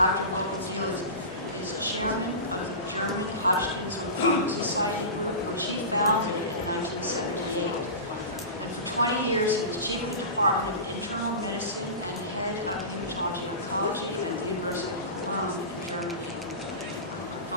Dr. Goldfield is chairman of the German Hospitals and Society, which he founded in 1978. And for 20 years, he was chief of the Department of Internal Medicine and head of hematology oncology at the University of Rome in Germany.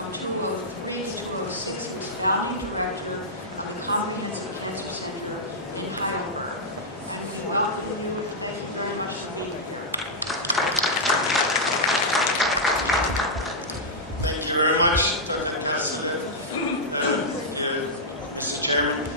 From 2003 to 2006, he was founding director of the Comprehensive Cancer Center in Heidelberg. And we welcome you. Thank you very much for being here. Thank you very much, Dr. Castellan. Mr. Chairman,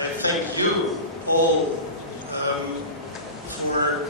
I thank you all for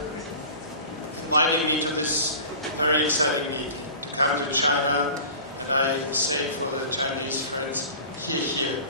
inviting me to this very exciting meeting to come to China, and I say for the Chinese friends, here.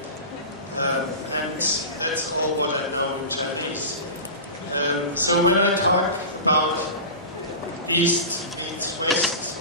And that's all what I know in Chinese. So when I talk about East meets West,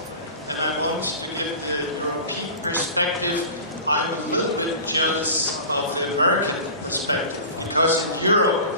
and I want to give the European perspective, I'm a little bit jealous of the American perspective, because in Europe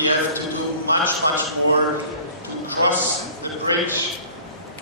we have to do much more to cross the bridge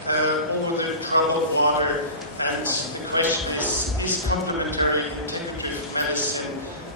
over the troubled water. And the question is complementary integrative medicine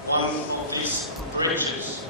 one of these bridges?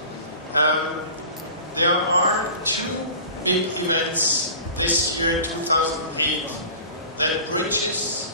There are two big events this year, 2008, that bridges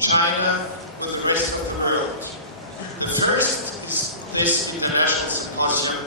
China with the rest of the world. The first is this international symposium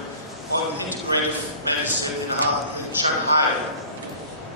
on integrative medicine in Shanghai.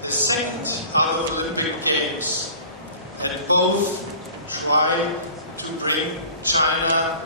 The second are the Olympic Games, and both try to bring China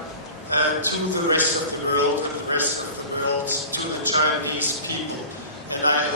to the rest of the world, and the rest of the world to the Chinese people. And I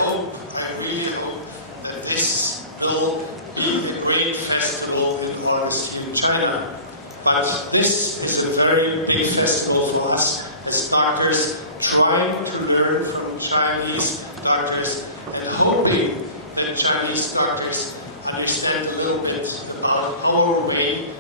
really hope that this will be a great festival in August in China. But this is a very big festival for us as doctors, trying to learn from Chinese doctors and hoping that Chinese doctors understand a little bit about our way,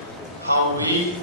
how we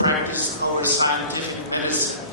practice our scientific medicine.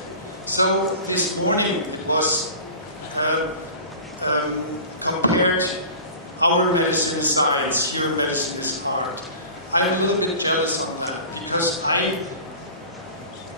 So this morning it was compared our medicine is science, your medicine is art. I'm a little bit jealous on that because I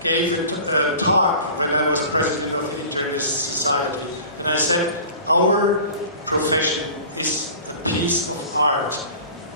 gave a talk when I was president of the Internist Society, and I said our profession is a piece of art,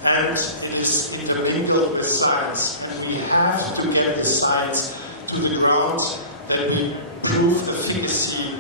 and it is intermingled with science, and we have to get the science to the ground that we prove efficacy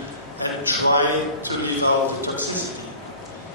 and try to leave out the toxicity.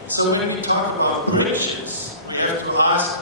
So when we talk about bridges, we have to ask,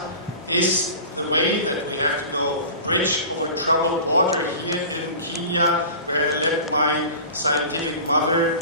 is the way that we have to go bridge over troubled water here in Kenya, where I let my scientific mother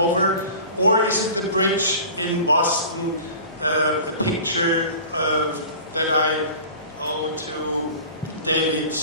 over, or is it the bridge in Boston, a picture that I owe to David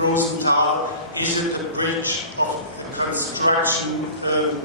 Rosenthal? Is it the bridge of construction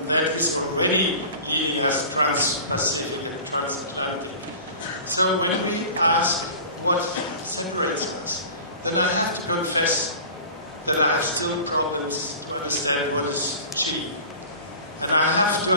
that is already leading us trans-Pacific and transatlantic? So when we ask what separates us, then I have to confess that I have still problems to understand what is chi. And I have to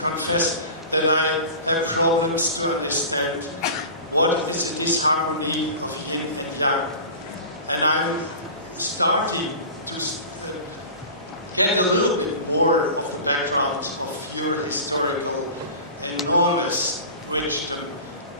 confess that I have problems to understand what is the disharmony of yin and yang. And I'm starting to get a little bit more of the background of your historical enormous wisdom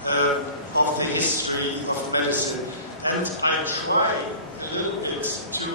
of the history of medicine. And I try a little bit to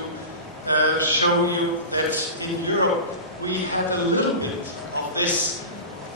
show you that in Europe we have a little bit of this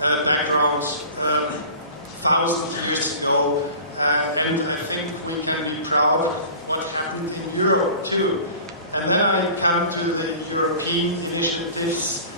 background 1,000 years ago, and I think we can be proud what happened in Europe too. And then I come to the European initiatives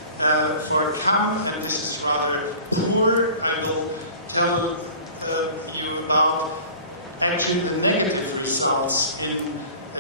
for COME, and this is rather poor. I will tell you about actually the negative results in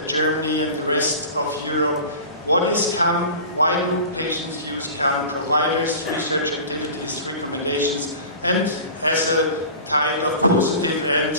Germany and the rest of Europe. What is COME? Why do patients use COME? Providers, research activities, recommendations, and as a kind of positive end,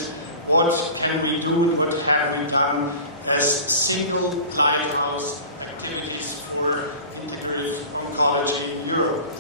what can we do and what have we done as single lighthouse activities for integrative oncology in Europe.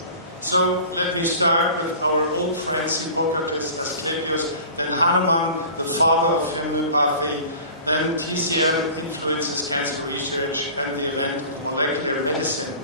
So let me start with our old friends, Hippocrates, Asclepius, and Hanuman, the father of homeopathy, then TCM influences cancer research, and the event of molecular medicine.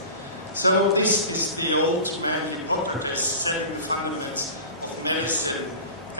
So this is the old man Hippocrates setting the fundamentals of medicine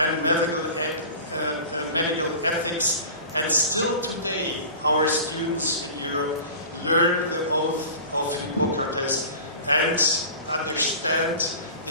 and medical ethics, and still today our students in Europe learn the oath of Hippocrates and understand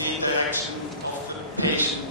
the interaction of the patient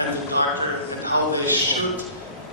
and the doctor and how they should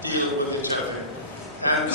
deal with each other. And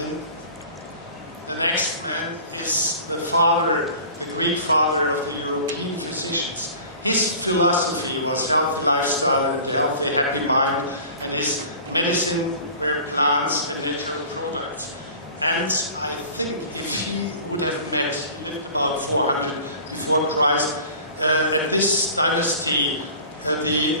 the next man is the father, the Greek father of the European physicians. His philosophy was healthy lifestyle, a healthy, happy mind, and his medicine were plants and natural products. And I think if he would have met, he lived about 400 before Christ, at this dynasty, the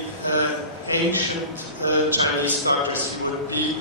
ancient Chinese doctors, he would be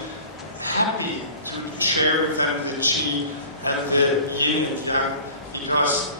happy to share with them the qi and the yin and yang, because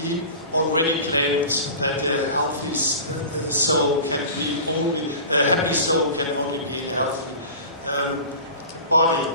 he already claimed that a healthy soul can be only, a happy soul can only be a healthy body.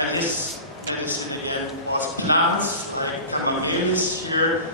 And his medicine again was plants like Camamelis here,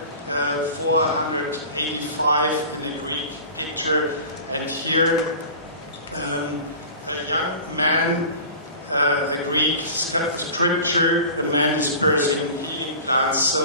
485 in the Greek picture, and here a young man, a Greek scripture, the man dispersing healing plants, so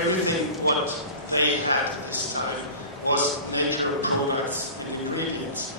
everything what they had at this time was natural products and ingredients.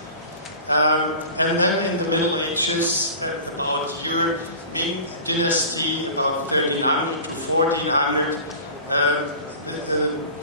And then in the Middle Ages, about your Ming dynasty, about 1300 to 1400,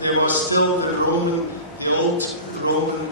there was still the old Roman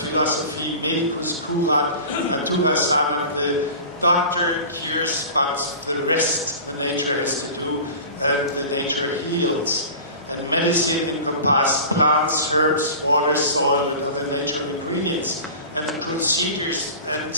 philosophy, medicus cura sana, the doctor hears about the rest the nature has to do, and the nature heals. And medicine encompasses plants, herbs, water, soil, and the natural ingredients. And the procedures and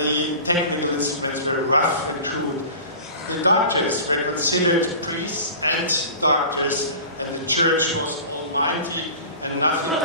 the technical instruments were rough and crude. The doctors were considered priests and doctors, and the church was almighty, and nothing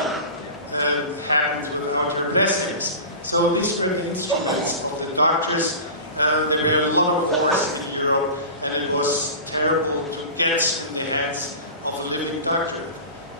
happened without their blessings. So these were the instruments of the doctors. There were a lot of wars in Europe, and it was terrible to get in the hands of the living doctor.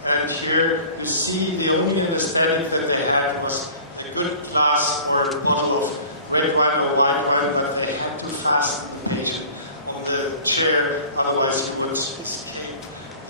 And here you see the only anesthetic that they had was a good glass or a bottle of red wine or white wine, but they had to fasten the patient on the chair, otherwise he would escape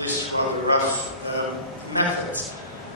this rather rough methods.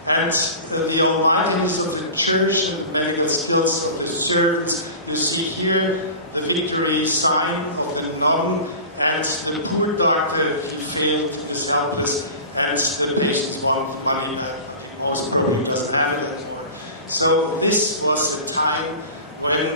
And the almightiness of the church and the medical skills of the servants, you see here the victory sign of the nun, and the poor doctor, he failed, he was helpless, and the patients want money that he most probably doesn't have it anymore. So this was a time when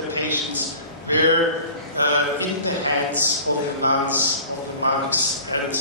the patients were in the hands of the nuns, of the monks, and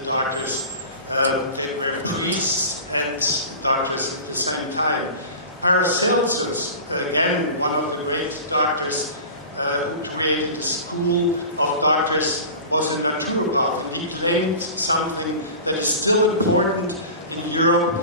the doctors. They were priests and doctors at the same time. Paracelsus, again, one of the great doctors who created the school of doctors, was a naturopath, and he claimed something that is still important in Europe,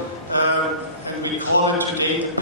and we call it today the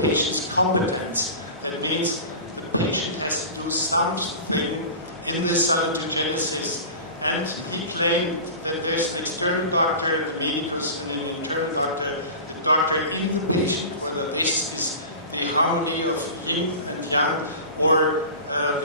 patient's competence. It means the patient has to do something in the salutogenesis, and he claimed that there's an external doctor, the medicus, and an internal doctor, the doctor in the patient, whether this is the harmony of yin and yang, or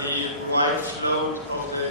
the right flow of the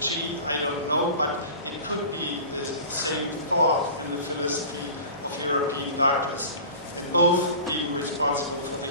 qi, I don't know, but it could be the same thought in the philosophy of European doctors, and both being responsible for